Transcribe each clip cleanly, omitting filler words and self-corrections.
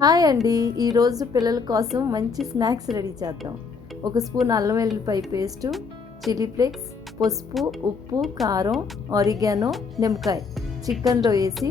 Hi అండి. ఈరోజు పిల్లల కోసం మంచి స్నాక్స్ రెడీ చేద్దాం. ఒక స్పూన్ అల్లం వెల్లుల్లిపాయ పేస్టు, చిల్లీ ఫ్లేక్స్, పసుపు, ఉప్పు, కారం, ఆరిగానో, నిమ్మకాయ చికెన్లో వేసి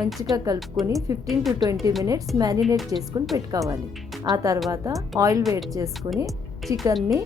మంచిగా కలుపుకొని 15 to 20 మినిట్స్ మ్యారినేట్ చేసుకొని పెట్టుకోవాలి. ఆ తర్వాత ఆయిల్ వేడి చేసుకొని చికెన్ని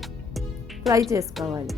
ఫ్రై చేసుకోవాలి.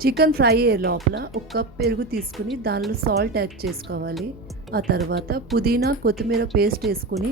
చికెన్ ఫ్రై అయ్యే లోపల ఒక కప్ పెరుగు తీసుకుని దానిలో సాల్ట్ యాడ్ చేసుకోవాలి. ఆ తర్వాత పుదీనా, కొత్తిమీర పేస్ట్ వేసుకొని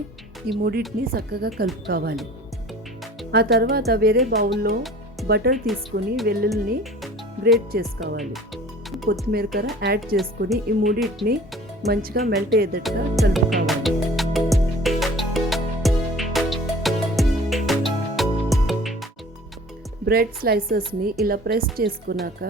ఈ మూడింటిని చక్కగా కలుపుకోవాలి. ఆ తర్వాత వేరే బౌల్లో బటర్ తీసుకొని వెల్లుల్లిని గ్రేట్ చేసుకోవాలి. కొత్తిమీర కర యాడ్ చేసుకొని ఈ మూడింటిని మంచిగా మెల్ట్ అయ్యేటట్టుగా కలుపుకోవాలి. బ్రెడ్ స్లైసెస్ని ఇలా ప్రెస్ చేసుకున్నాక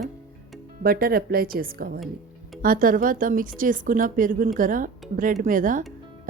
బటర్ అప్లై చేసుకోవాలి. ఆ తర్వాత మిక్స్ చేసుకున్న పెరుగుని కర బ్రెడ్ మీద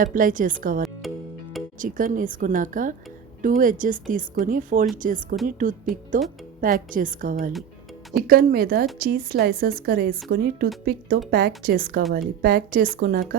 అప్లై చేసుకోవాలి. చికెన్ వేసుకున్నాక 2 ఎడ్జెస్ తీసుకొని ఫోల్డ్ చేసుకొని టూత్పిక్తో ప్యాక్ చేసుకోవాలి. చికెన్ మీద చీజ్ స్లైసెస్ కర వేసుకొని టూత్పిక్తో ప్యాక్ చేసుకోవాలి. ప్యాక్ చేసుకున్నాక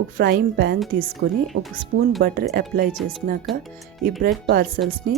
ఒక ఫ్రైయింగ్ ప్యాన్ తీసుకొని ఒక స్పూన్ బటర్ అప్లై చేసినాక ఈ బ్రెడ్ పార్సల్స్ని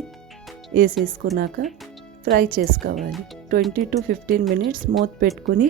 వేసేసుకున్నాక ఫ్రై చేసుకోవాలి. 20 to 15 మినిట్స్ మూత పెట్టుకొని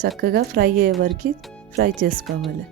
చక్కగా ఫ్రై అయ్యే వరకు ఫ్రై చేసుకోవాలి.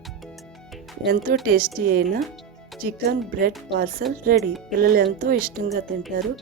ఎంతో టేస్టీ అయిన చికెన్ బ్రెడ్ పార్సల్ రెడీ. పిల్లలు ఎంతో ఇష్టంగా తింటారు.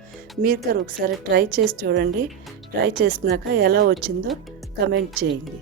మీరు ఒకసారి ట్రై చేసి చూడండి. ట్రై చేసినాక ఎలా వచ్చిందో కమెంట్ చేయండి.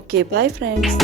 Okay, bye friends.